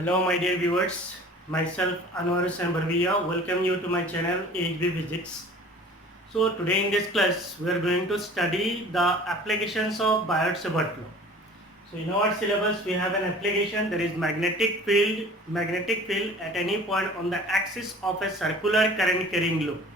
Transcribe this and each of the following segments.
Hello, my dear viewers. Myself Anwar Hussain Barviya. Welcome you to my channel HB Physics. So today in this class we are going to study the applications of Biot-Savart law. So in our syllabus we have an application. There is magnetic field. Magnetic field at any point on the axis of a circular current carrying loop.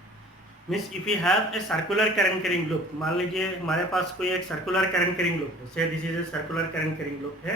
Means if you have a circular current carrying loop, मान लीजिए हमारे पास कोई एक circular current carrying loop है, say this is a circular current carrying loop है,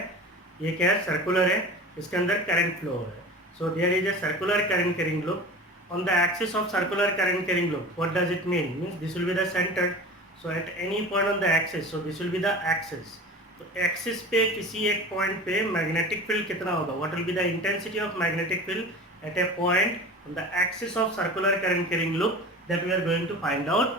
ये क्या है, सर्कुलर है, इसके अंदर करंट फ्लो हो रहा है. So there is a circular current carrying loop on the axis of circular current carrying loop. What does it mean? Means this will be the centre. So at any point on the axis, so this will be the axis. तो axis पे किसी एक point पे magnetic field कितना होगा? What will be the intensity of magnetic field at a point on the axis of circular current carrying loop, that we are going to find out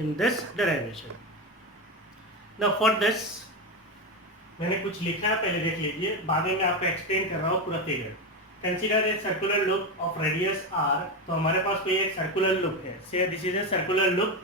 in this derivation. Now for this मैंने कुछ लिखा है, पहले देख लीजिए, बाद में मैं आपको एक्सप्लेन कर रहा हूँ पूरा figure. Consider a circular loop of radius r. तो हमारे पास कोई एक सर्कुलर लूप है, say this is a circular loop.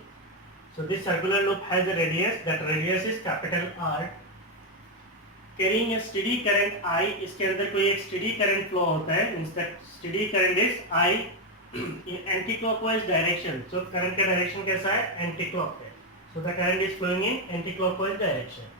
So this circular loop has a radius, that radius is capital R, carrying a steady current I. इसके अंदर कोई एक steady current flow होता है, means that steady current is I in anti-clockwise direction. So current का direction कैसा है? Anti clock है. So the current is flowing in anti-clockwise direction.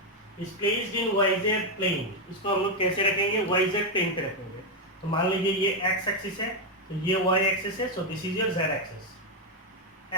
Is placed in YZ plane. इसको हम लोग कैसे रखेंगे? YZ plane पे रखेंगे. तो मान लीजिए ये x एक्सिस है, तो ये y एक्सिस है, so this is your z axis.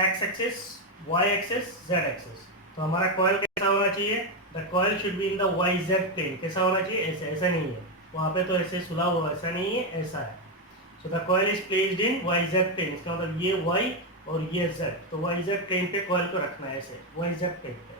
x axis, y axis, z axis. तो हमारा कॉइल कैसा होना चाहिए? The coil should be in the YZ plane. कैसा होना चाहिए? ऐसे. ऐसा नहीं है, वहाँ पे तो ऐसे सुला हुआ, ऐसा नहीं है, ऐसा है. So the coil is placed in YZ plane. इसका मतलब ये Y और ये Z. तो YZ plane पे coil को रखना है, ऐसे YZ plane पे.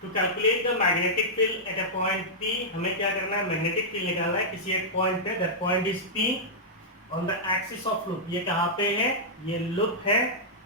To calculate the magnetic field at a point P, हमें क्या करना है? मैग्नेटिक फील्ड निकालना है किसी एक पॉइंट पे. That point is P on the axis of loop. ये कहाँ पे है? ये लूप है,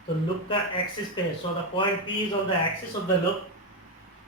तो लूप का एक्सिस पे है. So the point P is on the axis of the loop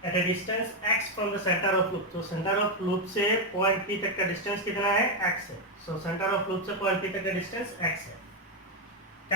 at a distance x from the center of loop. तो center of loop से point P तक का distance कितना है? x है. So center of loop से point P तक का distance x है.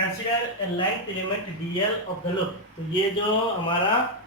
Consider a length element dl of the loop. तो ये जो हमारा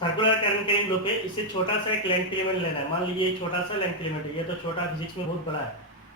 सर्कुलर करंट कैरिंग लूप है, इससे छोटा सा एक लेंथ एलिमेंट लेना है. मान लीजिए छोटा सा लेंथ एलिमेंट है, ये तो छोटा फिजिक्स में बहुत बड़ा है,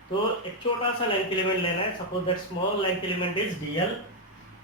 तो एक छोटा सा लेंथ एलिमेंट लेना है. Suppose that small length element is dl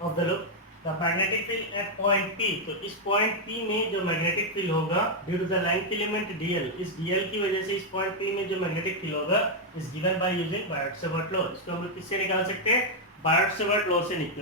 of the loop. The magnetic field at point P. तो इस पॉइंट P में जो मैग्नेटिक फील्ड होगा due to the length element dl, इस dl की वजह से इस पॉइंट P में जो मैग्नेटिक फील्ड होगा is given by using Biot-Savart law. इसको हम लोग किससे निकाल सकते हैं? बायोट-सावर्ट लॉ से लिख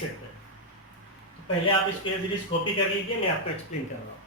सकते हैं. तो पहले आप इस फिगर सीरीज कॉपी कर लीजिए, मैं आपको एक्सप्लेन कर रहा हूँ.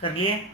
कर लिए?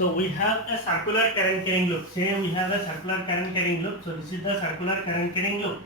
So we have a circular current carrying loop. Say we have a circular current carrying loop. So this is the circular current carrying loop.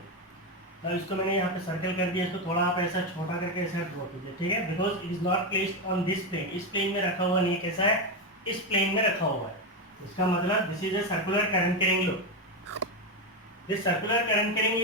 तो इसको मैंने यहाँ पे सर्कल कर दिया, इसको थोड़ा आप ऐसा छोटा करके ऐसा ड्रॉ कीजिए, ठीक है? Because it is not placed on this plane. इस प्लेन में रखा हुआ नहीं, कैसा है? इस प्लेन में रखा हुआ है. इसका मतलब this is a circular current carrying loop. This circular current carrying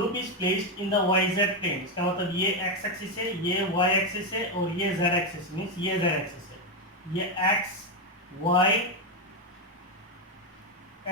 loop is placed in the YZ plane. इसका मतलब ये x एक्सिस है, ये y एक्सिस है और ये z एक्सिस, मींस ये z एक्सिस है. ये x y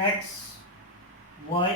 x y,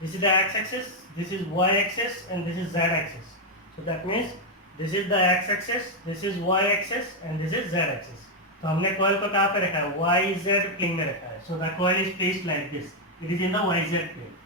this is the x axis, this is y axis and this is z axis. So that means this is the x axis, this is y axis and this is z axis. तो हमने coil को कहाँ पे रखा है? YZ plane में रखा है. So the coil is placed like this. It is in the YZ plane.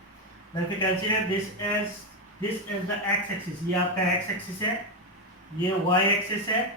Then if you consider this as the x axis, ये आपका x axis है, ये y axis है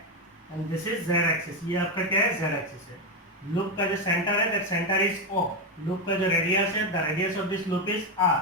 and this is z axis. ये आपका क्या है? z axis है. लूप का जो सेंटर है, that center is O. Loop का जो रेडियस है, the radius of this loop is r.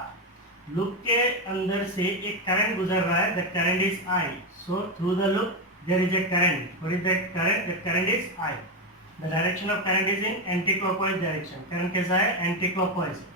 Loop के अंदर से एक करंट गुजर रहा है, that current is I. So through the loop there is a current. What is that current? That current is I. The direction of current is in anti-clockwise direction. Current कैसा है? Anti-clockwise.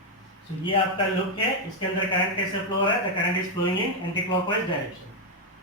So ये आपका loop है, इसके अंदर current कैसे flow हो रहा है? The current is flowing in anti-clockwise direction.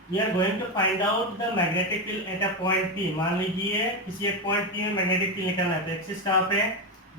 We are going to find out the magnetic field at a point P. मान लीजिए किसी एक पॉइंट P में मैग्नेटिक फील्ड निकालना है, तो एक्सिस कहाँ पे है?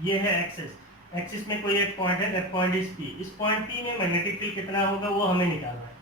ये है एक्सिस. एक्सिस में कोई एक पॉइंट है, दैट पॉइंट इज पी। इस पॉइंट पी में मैग्नेटिक फील्ड कितना होगा वो हमें निकालना है।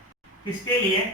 किसके लिए?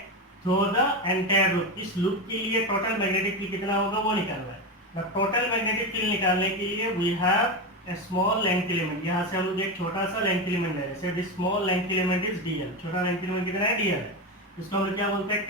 Through the entire loop. इस लूप के लिए टोटल मैग्नेटिक फील्ड कितना होगा वो निकालना है। द टोटल मैग्नेटिक फील्ड निकालने के लिए we have a small length element. यहाँ से हम लोग एक छोटा सा लेंथ एलिमेंट है, जैसे this small length element is DL. छोटा लेंथ एलिमेंट कितना है? डीएल है। इसको हम लोग क्या बोलते हैं?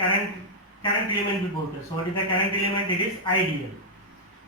करंट एलिमेंट भी बोलते हैं। So what is the current element? It is IDL.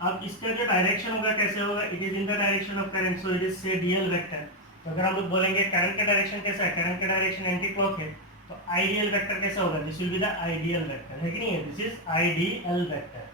अब इसका जो डायरेक्शन होगा कैसे होगा? It is in the direction of current, so it is से डीएल वेक्टर। तो अगर हम लोग बोलेंगे करंट का डायरेक्शन कैसा है, करंट का डायरेक्शन एंटी क्लॉक है, तो आइडियल वेक्टर कैसा होगा? This will be the ideal vector, है कि नहीं है? This is ideal vector.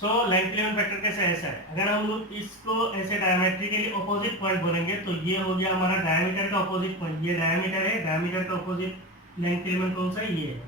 So length element vector कैसा है? ऐसा है। अगर हम लोग इसको ऐसे डायमेट्रिकली ऑपोजिट पॉइंट बोलेंगे तो ये हो गया हमारा डायमीटर का ऑपोजिट पॉइंट। ये डायमीटर है, डायमीटर का ऑपोजिट लेंथ एलिमेंट कौन सा है? ये है।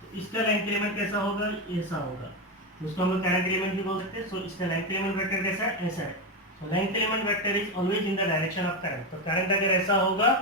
तो इसका लेंथ एलिमेंट कैसा होगा? ऐसा होगा। उसको हम लोग करंट एलिमेंट भी बोल सकते हैं। सो इसका लेंथ एलिमेंट वेक्टर कैसा है? ऐसा है। So length element vector is always in the direction of current. तो करंट अगर ऐसा होगा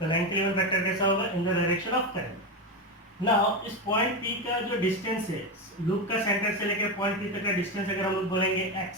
तो लेंथ एलिमेंट वेक्टर कैसा होगा? In the direction of current. Now इस पॉइंट पी का जो डिस्टेंस है, लूप का सेंटर से लेकर पॉइंट पी तक का डिस्टेंस अगर हम लोग बोलेंगे x,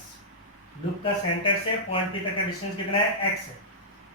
लूप का सेंटर से पॉइंट पी तक का डिस्टेंस कितना है? x है।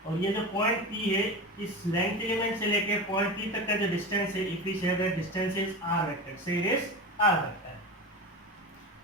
और ये जो पॉइंट पी है, इस लेंथ एलिमेंट से लेकर पॉइंट पी तक का जो डिस्टेंस है, if we say that distance is r vector, say it is r vector.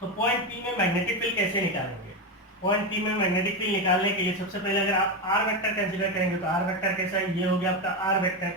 तो पॉइंट पी में मैग्नेटिक फील्ड कैसे निकालेंगे? पॉइंट पी में मैग्नेटिक फील्ड निकालने के लिए सबसे पहले अगर आप आर वेक्टर कंसीडर करेंगे तो आर वेक्टर कैसा है? ये हो गया आपका आर वेक्टर।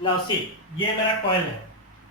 नाउ सी, ये मेरा कॉइल है,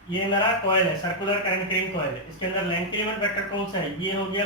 ये मेरा कॉइल है, सर्कुलर करंट कैरिंग कॉइल है। इसके अंदर लेंथ एलिमेंट वेक्टर कौन सा है? ये हो गया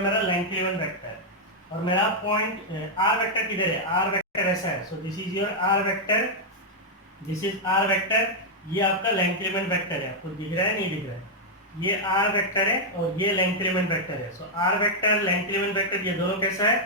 मेरा लेंथ एलिमेंट वेक्टर। और मेरा पॉइंट आर वेक्टर किधर है? आर वेक्टर ऐसा है। So this is your R vector, this is R vector. ये आपका लेंथ एलिमेंट वेक्टर है। आपको दिख रहा है? नहीं दिख रहा है? ये आर वेक्टर है और ये लेंथ एलिमेंट वेक्टर है। So R vector, length element vector, ये दोनों कैसा है?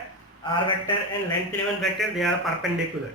R vector and length element vector they are perpendicular.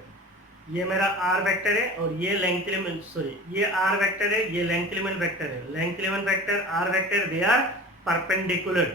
ये मेरा आर वेक्टर है और ये लेंथ एलिमेंट, सॉरी, ये आर वेक्टर है, ये लेंथ एलिमेंट वेक्टर है। Length element vector, R vector, they are perpendicular.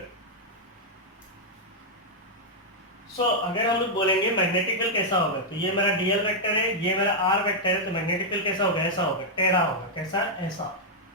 So अगर हम लोग बोलेंगे मैग्नेटिक फील्ड कैसा होगा, तो ये मेरा डीएल वेक्टर है, ये मेरा आर वेक्टर है, तो मैग्नेटिक फील्ड कैसा होगा? ऐसा होगा, टेढ़ा होगा। कैसा? ऐसा।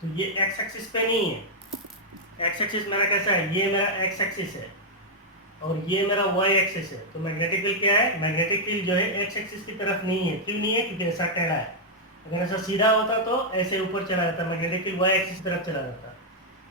तो ये एक्स एक्सिस पे नहीं है। एक्स एक्सिस मेरा कैसा है? ये मेरा एक्स एक्सिस है और ये मेरा वाई एक्सिस है। तो मैग्नेटिक फील्ड क्या है? मैग्नेटिक फील्ड जो है एक्स एक्सिस की तरफ नहीं है। क्यों नहीं है? क्योंकि ऐसा टेढ़ा है। अगर ऐसा सीधा होता तो ऐसे ऊपर चला जाता, मैग्नेटिक फील्ड वाई एक्सिस की तरफ चला जाता।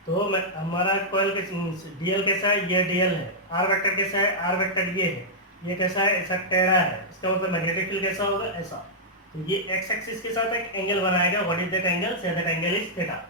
तो हमारा कॉइल डीएल कैसा है? ये डीएल है। आर वेक्टर कैसा है? आर वेक्टर ये है। ये कैसा है? ऐसा टेढ़ा है। इसका मतलब मैग्नेटिक फील्ड कैसा होगा? ऐसा। तो ये एक्स एक्सिस के साथ एक एंगल बनाएगा। What is that angle? Say that angle is theta.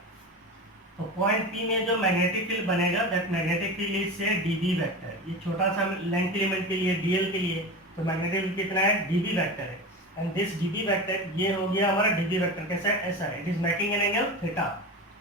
तो पॉइंट पी में जो मैग्नेटिक फील्ड बनेगा, दैट मैग्नेटिक फील्ड इज से डीबी वेक्टर। ये छोटा सा लेंथ एलिमेंट के लिए, डीएल के लिए, तो मैग्नेटिक फील्ड कितना है? डीबी वेक्टर है। एंड दिस डीबी वेक्टर, ये हो गया हमारा डीबी वेक्टर। कैसा है? ऐसा है। It is making an angle theta.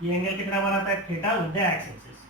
ये एंगल कितना बनाता है? Theta with the x axis.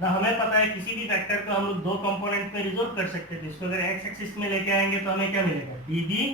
ना हमें पता है किसी भी वेक्टर को हम लोग दो कंपोनेंट में रिजोल्व कर सकते थे। इसको अगर एक्स एक्सिस में लेके आएंगे तो हमें क्या मिलेगा? DB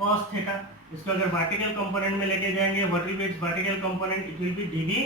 cos theta. इसको अगर वर्टिकल कंपोनेंट में लेके जाएंगे, what will B it's vertical component? It will B dB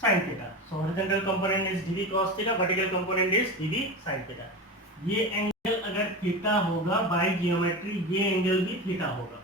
sin theta. So horizontal component is dB cos theta, vertical component is dB sin theta. ये एंगल अगर theta होगा bye geometry, ये angle भी theta होगा।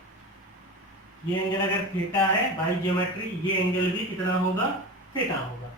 ये angle अगर theta है bye geometry, ये एंगल भी कितना होगा? थीटा होगा।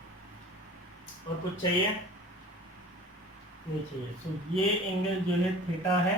और कुछ चाहिए? नहीं चाहिए। सो ये एंगल जो है थीटा है,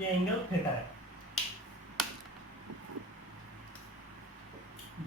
ये एंगल थीटा है,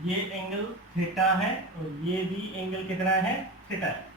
ये एंगल थीटा है और ये भी एंगल कितना है? थीटा है।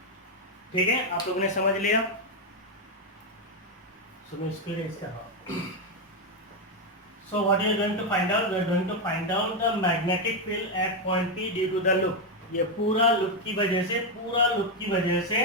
ठीक है, आप लोगों ने समझ लिया? सो मैं इसको रेज कर रहा हूं। So what you are going to find out? We are going to find out the magnetic field at point P due to the loop. ये पूरा लूप की वजह से,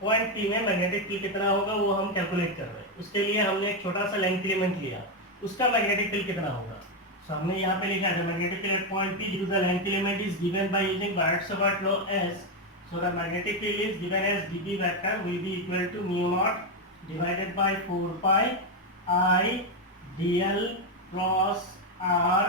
पॉइंट पी में मैग्नेटिक फील्ड कितना होगा वो हम कैलकुलेट कर रहे हैं। उसके लिए हमने एक छोटा सा लेंथ एलिमेंट लिया, उसका मैग्नेटिक फील्ड कितना होगा। So, हमने यहाँ पे लिखा है magnetic field at point P due to the length element is given by using Biot-Savart law S. So the magnetic field is given as dB vector will be equal to mu naught divided by 4 pi I dl cross r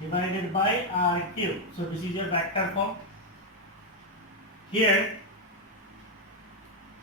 divided by r cube. So this is your vector form. Here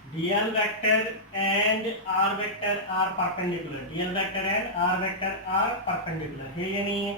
dl vector and r vector are perpendicular. dl vector and r vector are perpendicular है या नहीं है?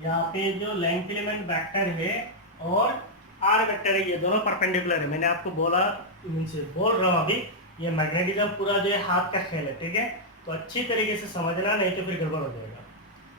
यहाँ पे जो length element vector है और r vector है, ये दोनों परपेंडिकुलर है। मैंने आपको बोला, बोल रहा हूँ अभी, ये मैग्नेटिज्म पूरा जो है हाथ का खेल है, ठीक है। तो अच्छी तरीके से समझना, नहीं तो फिर गड़बड़ हो जाएगा।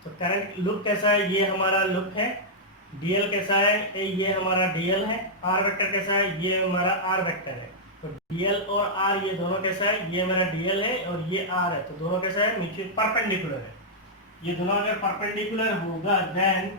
तो करंट लुक कैसा है, ये हमारा लुक है। डीएल कैसा है, ये हमारा डीएल है। आर वेक्टर कैसा है, ये हमारा आर वेक्टर है। तो डीएल और आर ये दोनों कैसा है, ये मेरा डीएल है और ये आर है, तो दोनों कैसा है, म्यूचुअल परपेंडिकुलर है। ये दोनों अगर परपेंडिकुलर होगा then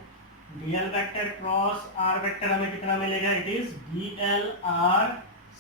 DL vector cross R vector हमें कितना मिलेगा, it is DL R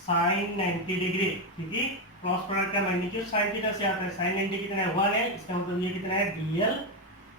sine 90 degree, क्योंकि क्रॉस प्रोडक्ट का मैग्नीट्यूड साइन थीटा से आता है। साइन 90 कितना है, 1 है, इसका मतलब ये कितना है, डीएल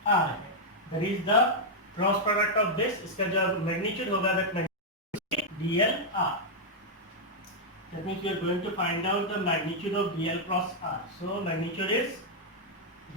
आर है। That is the cross product of this, इसका जो मैग्नीट्यूड होगा that magnitude DL are. That means we are going to find out the magnitude of dl cross r. So magnitude is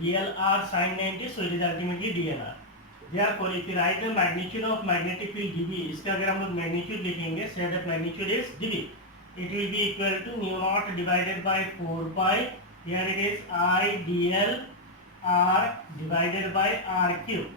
dlr sin 90, so it is ultimately dlr. Therefore, if you write the magnitude of magnetic field dB, इसका अगर हम लोग magnitude लिखेंगे, say that magnitude is dB, it will be equal to mu naught divided by 4 pi. Here it is I dl r divided by r cube.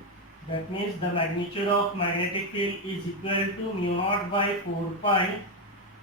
That means the magnitude of magnetic field is equal to mu naught by 4 pi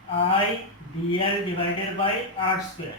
I dl divided by r square.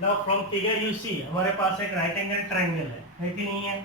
Now from figure you see हमारे पास एक right angle triangle है कि नहीं है।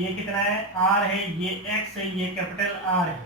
ये कितना है, r है, ये x है, ये कैपिटल R है,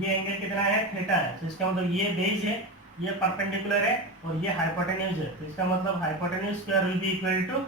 ये एंगल कितना है, थीटा है। तो इसका मतलब ये बेस है, ये परपेंडिकुलर है और ये हाइपोटेन्यूज है। तो इसका मतलब hypotenuse square will be equal to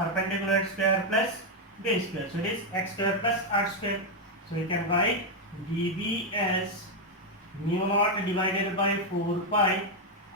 perpendicular square plus base square, so it is x square plus r square. So we can write dB as mu naught divided by 4 pi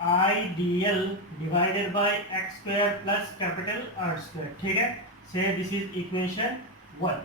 I dl divided by x square plus capital R square, ठीक है। Say this is equation 1.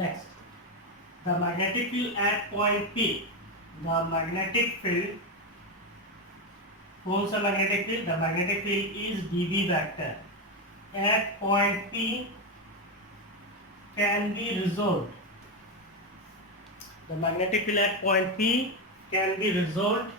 Next, the magnetic field at point P. The magnetic field, कौन सा magnetic field? The magnetic field is dB vector at point P can be resolved. The magnetic field at point P can be resolved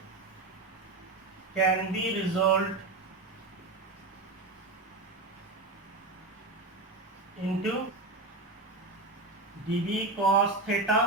into dB cos theta.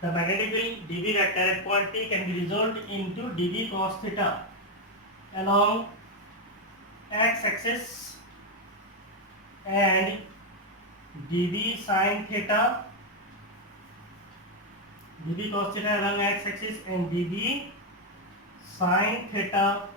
The magnetic field dB vector at point P can be resolved into dB cos theta along x-axis and dB sin theta, dB cos theta along x-axis and dB sin theta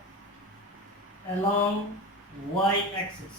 along y-axis.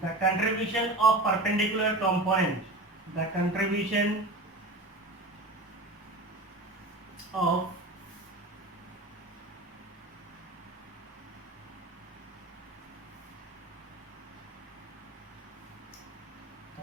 The contribution of perpendicular component, the contribution of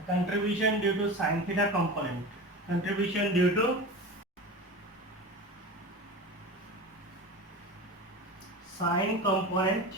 contribution due to sin theta component, contribution due to sin component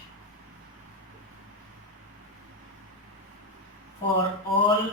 for all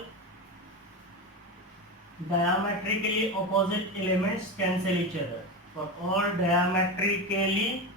diametrically opposite elements cancel each other. For all diametrically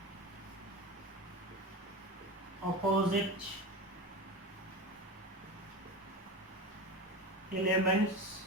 opposite elements,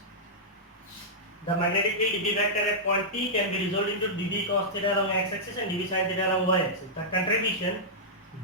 the magnetic field dB vector at point P can be resolved into dB cos theta along x-axis and dB sin theta along y-axis. The contribution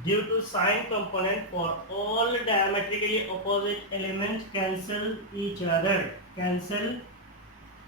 due to sin component for all diametrically opposite elements cancel each other, cancel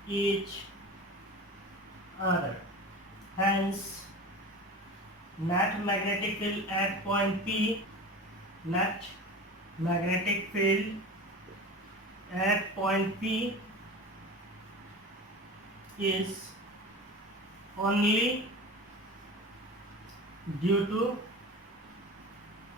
each other. Hence, net magnetic field at point P, net magnetic field at point P is only due to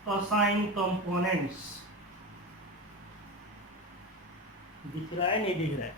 cosine components. दिख रहा है, नहीं दिख रहा है?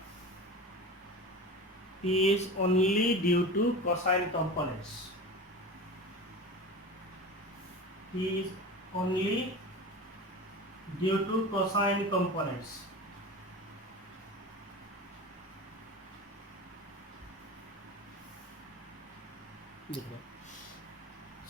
P is only due to cosine components. P is only due to cosine components.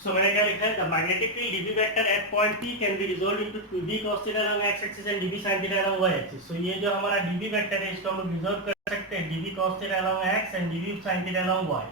So मैंने क्या लिखा है, the magnetic field dB vector at point P can be resolved into dB cos theta along x-axis and dB sin theta along y-axis. So ये जो हमारा dB vector है, इसको हम लोग resolve कर सकते हैं dB cos theta along x and dB sin theta along y.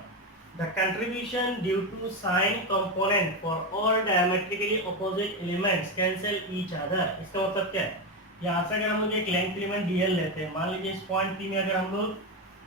The contribution due to sign component for all diametrically opposite elements cancel each other. इसका मतलब क्या है? यहाँ से अगर हम लोग एक लेंथ एलिमेंट dl लेते हैं, मान लीजिए इस पॉइंट P में अगर हम लोग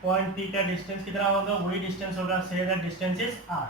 पॉइंट P का डिस्टेंस कितना होगा, वही डिस्टेंस होगा, से दैट डिस्टेंस इज r।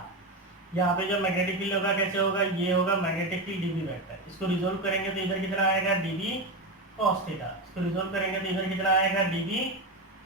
यहाँ पे जो मैग्नेटिक फील्ड होगा कैसे होगा, ये होगा मैग्नेटिक फील्ड dB वेक्टर। इसको रिजोल्व करेंगे तो इधर कितना आएगा, dB cos थीटा। इसको रिजोल्व करेंगे तो इधर कितना आएगा, dB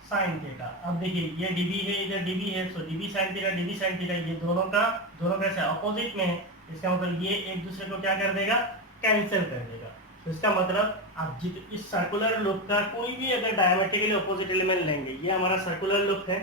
साइन थीटा। अब देखिए ये dB है, इधर dB है, सो dB sine theta, dB sine theta, ये दोनों कैसे अपोजिट में है। इसका मतलब ये एक दूसरे को क्या कर देगा, कैंसिल कर देगा। तो इसका मतलब आप इस सर्कुलर लूप का कोई भी अगर डायमेट्रिकली अपोजिट एलिमेंट लेंगे, ये हमारा सर्कुलर लूप है,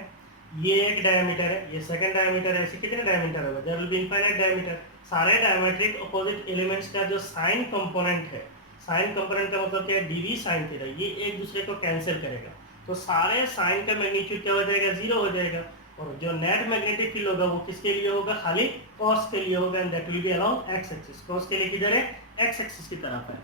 ये एक डायमीटर है, ये सेकंड डायमीटर है, ऐसे कितने डायमीटर होगा, there will be infinite diameter. सारे डायमेट्रिक अपोजिट एलिमेंट्स का जो साइन कंपोनेंट है, साइन कंपोनेंट का मतलब क्या है, dV साइन थीटा, ये एक दूसरे को कैंसिल करेगा। तो सारे साइन का मैग्नीट्यूड क्या हो जाएगा, 0 हो जाएगा। और जो नेट मैग्नेटिक फील्ड होगा वो किसके लिए होगा, खाली कॉस के लिए होगा, and that will be along x axis. Cos के लिए किधर है, एक्स एक्सिस की तरफ है।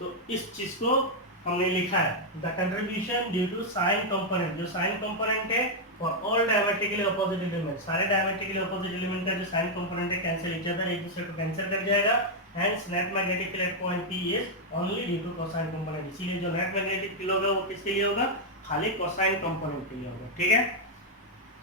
तो इस चीज को हमने लिखा है, the contribution due to sine component, जो साइन कंपोनेंट है for all diametrically opposite element, सारे डायमेट्रिकली अपोजिट एलिमेंट का जो साइन कंपोनेंट है कैंसिल ईच अदर, एक दूसरे को कैंसिल कर जाएगा। Hence net magnetic field at point P is only due to cosine component। इसीलिए जो net magnetic field होगा वो किसके लिए होगा, खाली cosine component के लिए होगा। ठीक है,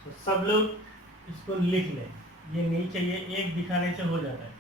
तो सब लोग इसको लिख लें, ये नहीं चाहिए, एक दिखाने से हो जाता है।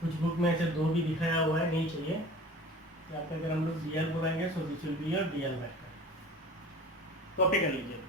कुछ बुक में ऐसे 2 भी दिखाया हुआ है, नहीं चाहिए। यहाँ पे अगर हम लोग dl बोलेंगे सो this will be your dl vector. Copy कर लीजिए।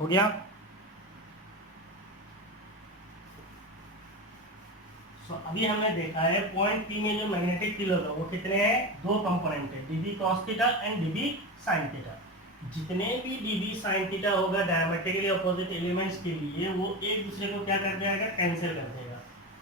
हो गया। अभी हमने देखा है पॉइंट P में जो मैग्नेटिक फील्ड होगा वो कितने हैं, 2 कंपोनेंट है, dB cos theta and dB sin theta. जितने भी dB sin थीटा होगा डायमेट्रिकली अपोजिट एलिमेंट्स के लिए, वो एक दूसरे को क्या कर जाएगा, कैंसिल कर देगा।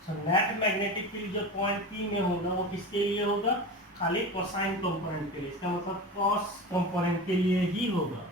सो नेट मैग्नेटिक फील्ड जो पॉइंट P में होगा वो किसके लिए होगा, खाली कोसाइन कंपोनेंट के लिए। इसका मतलब cos कंपोनेंट के लिए ही होगा।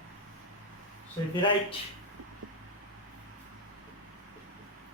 So if you right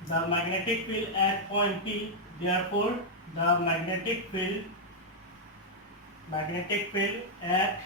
the magnetic field at point P, therefore the magnetic field at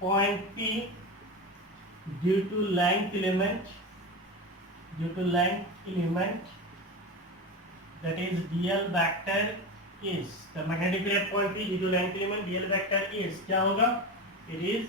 point P due to length element that is dl vector is, the magnetic field at point P due to length element dl vector is क्या होगा, it is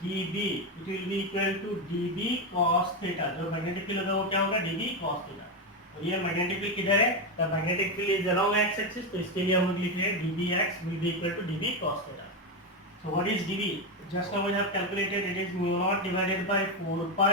dB, it will be equal to dB cos theta। जो magnetic field होगा वो क्या होगा, dB cos theta। और ये magnetic field किधर है, the magnetic field is along x axis, तो इसके लिए हम लोग लिख रहे हैं dBx will be equal to dB cos theta। So what is dB? Just now we have calculated, it is mu naught divided by 4 pi।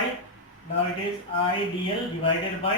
Now it is I dl divided by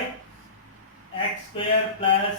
x square plus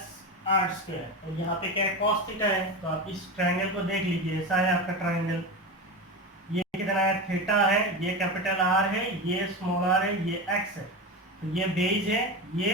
r square। और यहाँ पे क्या है, cos theta है। तो आप इस triangle को देख लीजिए, ऐसा है आपका ट्रायंगल, ये कितना है, थीटा है, ये कैपिटल आर है, ये स्मॉल आर है, ये एक्स है। तो ये बेस है, ये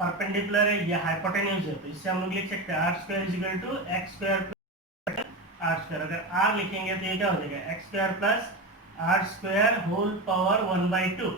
परपेंडिकुलर है, ये हाइपोटेन्यूज है। तो इससे हम लोग लिख सकते हैं R square is equal to X square plus are square. अगर आर लिखेंगे तो ये क्या हो जाएगा, X square plus are square whole power 1/2।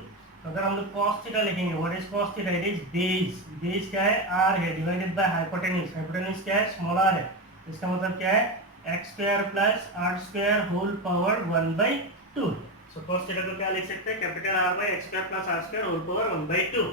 तो अगर हम लोग cos थीटा लिखेंगे, what is cos theta, it is base, base क्या है, आर है, डिवाइडेड बाय हाइपोटेन्यूज, हाइपोटेन्यूज क्या है, स्मॉल आर है। इसका मतलब क्या है, X square plus are square whole power 1/2। So cos theta को क्या लिख सकते हैं, capital R by X square plus are square whole power 1/2।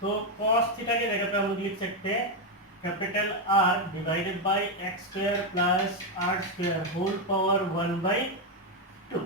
तो cos थीटा की जगह पे हम लोग लिख सकते हैं capital R divided by x square plus are square whole power 1/2।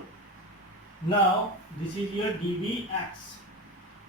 Now this is your dBx।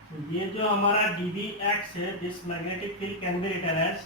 तो ये जो हमारा dBx है, this magnetic field can be written as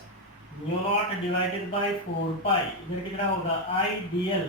mu naught divided by 4 pi, इधर कितना होगा, I dl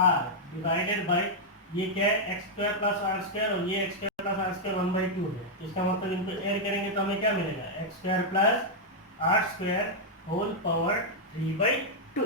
r divided by, ये क्या है, X square plus are square, और ये X square plus are square 1/2 है। इसका मतलब इनको ऐड करेंगे तो हमें क्या मिलेगा, X square plus are square whole power 3/2।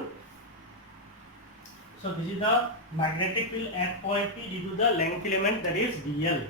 So this is the magnetic field at point P due to the length element that is dl।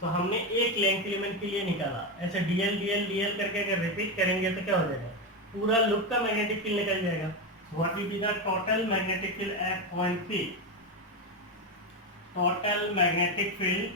तो हमने एक लेंथ एलिमेंट के लिए निकाला, ऐसे dl dl dl करके अगर रिपीट करेंगे तो क्या हो जाएगा, पूरा लूप का मैग्नेटिक फील्ड निकल जाएगा। What will be the total magnetic field at point P? Total magnetic field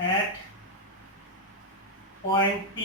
at point P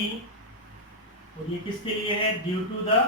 और ये किसके लिए है? Due to the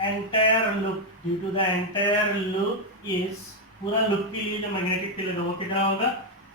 entire loop, due to the entire loop is, पूरा लूप के लिए जो मैग्नेटिक फील्ड है वो कितना होगा?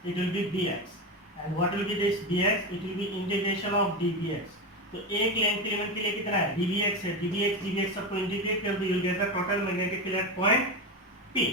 It will be bx, and what will be this bx? It will be integration of dbx। तो एक लेंथ एलिमेंट के लिए कितना है? dbx है, dbx सबको इंटीग्रेट कर दो, you will get the total magnetic field at point p।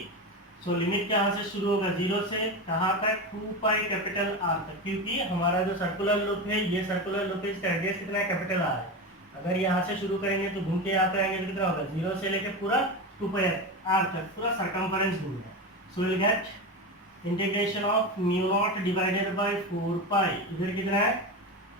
So limit कहाँ से शुरू होगा? 0 से कहाँ तक? 2 पाई कैपिटल R तक, क्योंकि हमारा जो सर्कुलर लूप है, ये सर्कुलर लूप है, इसका रेडियस कितना है? कैपिटल R है। अगर यहाँ से शुरू करेंगे तो घूम के यहाँ पे आएंगे तो कितना होगा? 0 से लेके पूरा 2 पाई R तक पूरा सर्कम्फरेंस घूमेगा। So will get integration of mu naught divided by 4 pi, इधर कितना है?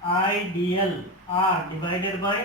I dl R divided by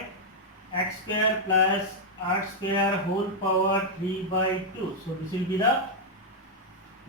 x square plus r square whole power 3/2। So this will be the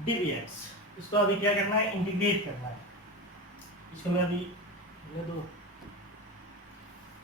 dbx। इसको अभी क्या करना है? इंटीग्रेट करना है। इसको मैं अभी ले दो।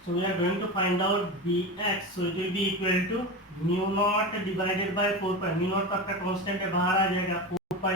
So we are going to find out bx, so it will be equal to mu naught divided by 4 pi। mu naught तो आपका कांस्टेंट है, बाहर आ जाएगा 4 pi।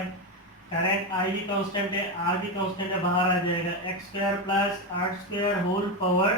करंट I भी कांस्टेंट है, R भी कांस्टेंट है, बाहर आ जाएगा x square plus r square whole power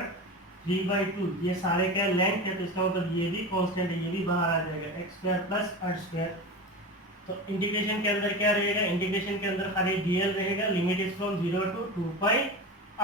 3/2। ये सारे क्या लेंथ है, तो इसका मतलब ये भी कांस्टेंट है, ये भी बाहर आ जाएगा x square plus r square. तो इंटीग्रेशन के अंदर क्या रहेगा? इंटीग्रेशन के अंदर खाली dl रहेगा, limit is from 0 to 2 pi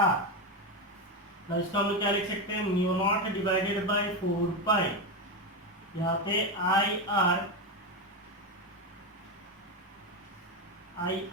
r। तो इसको हम क्या लिख सकते हैं? Mu naught divided by 4 pi, यहाँ पे I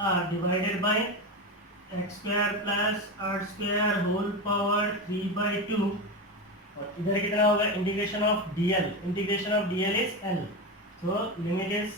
R divided by x square plus are square whole power 3/2। और इधर कितना होगा? Integration of dl, integration of dl is l, so limit is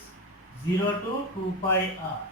0 to 2 pi r.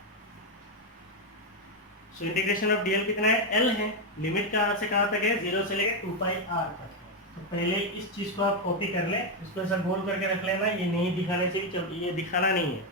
So integration of dl कितना है? L है। Limit कहाँ से कहाँ तक है? 0 से लेकर 2 पाई आर तक। तो पहले इस चीज को आप कॉपी कर लें, इसको ऐसा गोल करके रख लेना, ये नहीं दिखाने से भी ये दिखाना नहीं है।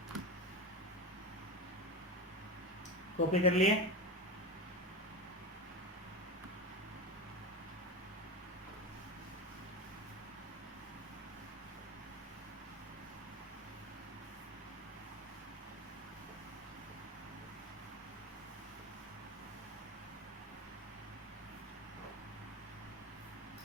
कॉपी कर लिए?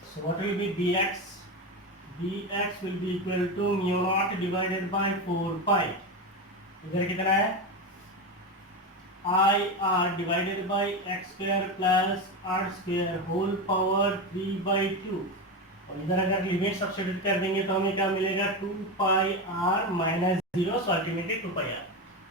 So what will be bx? bx will be equal to mu naught divided by 4 pi। इधर कितना है? I r divided by x square plus r square whole power 3/2। और इधर अगर लिमिट सब्स्टिट्यूट कर देंगे तो हमें क्या मिलेगा? 2 पाई r माइनस 0, सो अल्टीमेटली 2 पाई r।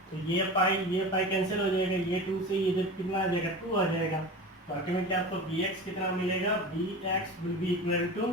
तो ये पाई कैंसिल हो जाएगा, ये 2 से इधर कितना आ जाएगा? 2 आ जाएगा। तो अल्टीमेटली आपको bx कितना मिलेगा? bx will be equal to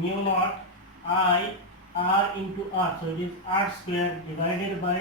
mu naught I r into r, so it is r square divided by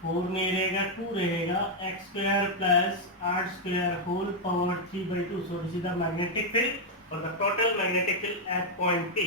4 में रहेगा 2 रहेगा x square plus r square whole power 3/2। So this is the magnetic field और the total magnetic field at point P।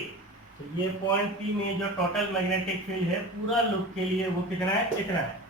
तो ये point P में जो total magnetic field है पूरा लूप के लिए वो कितना है? इतना है।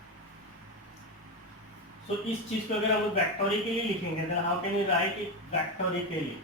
सो इस चीज को अगर हम वेक्टोरिकली लिखेंगे, then how can you write it vectorically?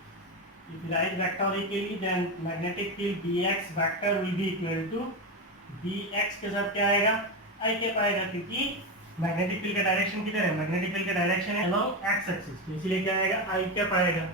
If you write vectorically then magnetic field bx vector will be equal to bx के साथ क्या आएगा? आई कैप आएगा, क्योंकि मैग्नेटिक फील्ड का डायरेक्शन किधर है? मैग्नेटिक फील्ड का डायरेक्शन है अलोंग एक्स एक्सिस, तो इसलिए क्या आएगा? आई कैप आएगा।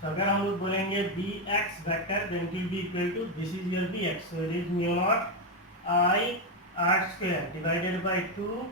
तो अगर हम लोग बोलेंगे bx vector then it will be equal to this is your bx, so it is mu naught I R square divided by 2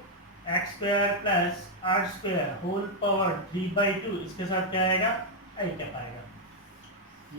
x square plus are square whole power 3/2। इसके साथ क्या आएगा? आई कैप आएगा।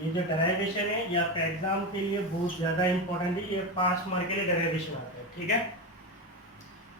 ये जो डेरिवेशन है ये आपका एग्जाम के लिए बहुत ज्यादा इंपॉर्टेंट है, ये 5 मार्क के लिए डेरिवेशन आता है, ठीक है?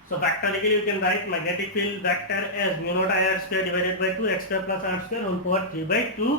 So vectorically you can write magnetic field vector as mu naught I r square divided by 2 x square plus r square whole power 3/2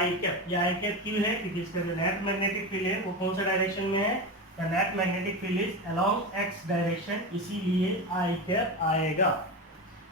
I cap। ये I cap क्यों है? क्योंकि इसका जो नेट मैग्नेटिक फील्ड है वो कौन सा डायरेक्शन में है? The net magnetic field is along x direction, इसीलिए I cap आएगा।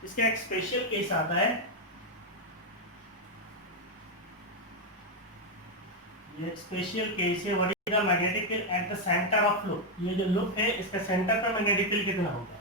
इसका एक स्पेशल केस आता है, ये स्पेशल केस है what is the magnetic field at the centre of loop. ये जो लूप है इसका सेंटर पर मैग्नेटिक फील्ड कितना होगा?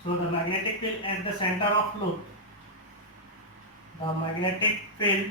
So the magnetic field at the center of loop, the magnetic field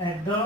at the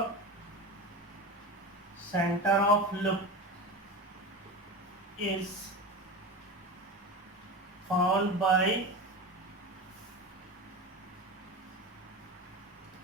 center of loop is found by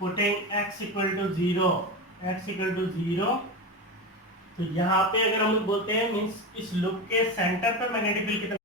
putting x equal to 0, x equal to 0, तो यहाँ पे अगर हम लोग बोलते हैं मीन्स इस लूप के सेंटर पर मैग्नेटिक फील्ड कितना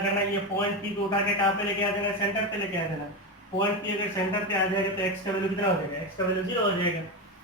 करना है, ये पॉइंट पी को उठा के कहाँ पे लेके आ जाना, सेंटर पे लेके आ जाना। पॉइंट पी अगर सेंटर पे आ जाएगा तो x का वैल्यू कितना हो जाएगा, x का वैल्यू 0 हो जाएगा।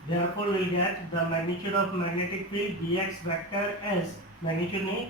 Therefore we'll get the magnitude of magnetic field dx vector as magnitude नहीं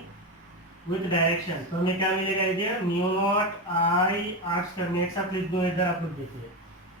with direction, तो हमें क्या मिलेगा इधर mu naught I R square, मैं एक साथ लिख दूँ इधर आप लोग देखिए,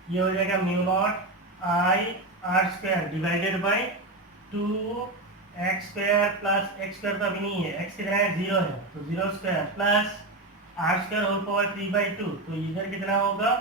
ये हो जाएगा mu naught I R square divided by 2 x square plus x square तो अभी नहीं है, एक्स कितना है 0 है, तो 0 square plus are square whole power 3/2, तो इधर कितना होगा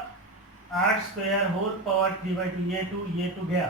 आर स्क्वायर होल पावर 3/2, ये 2 गया,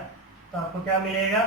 तो आपको क्या मिलेगा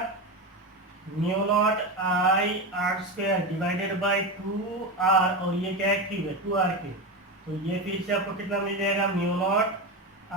mu naught I R square divided by 2r, और ये क्या है क्यूब है 2r क्यूब, तो ये फिर से आपको कितना मिल जाएगा mu naught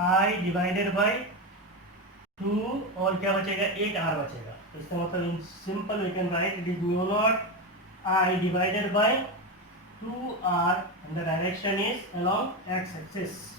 I divided by 2 और क्या बचेगा 8r बचेगा। तो इसका मतलब in simple we can write it is mu naught I divided by 2r and the direction is along x axis.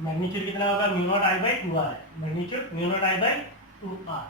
Magnitude कितना होगा mu naught I by 2r, magnitude mu naught I by 2r।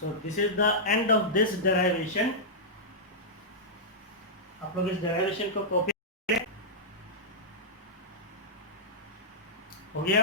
So this is the end of this derivation। आप लोग इस derivation को copy करें, हो गया।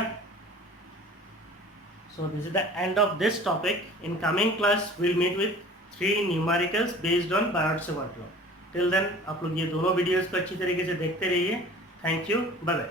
So this is the end of this topic। In coming class we'll meet with 3 numericals based on Biot-Savart law। Till then आप लोग ये दोनों वीडियोस को अच्छी तरीके से देखते रहिए। Thank you, bye bye.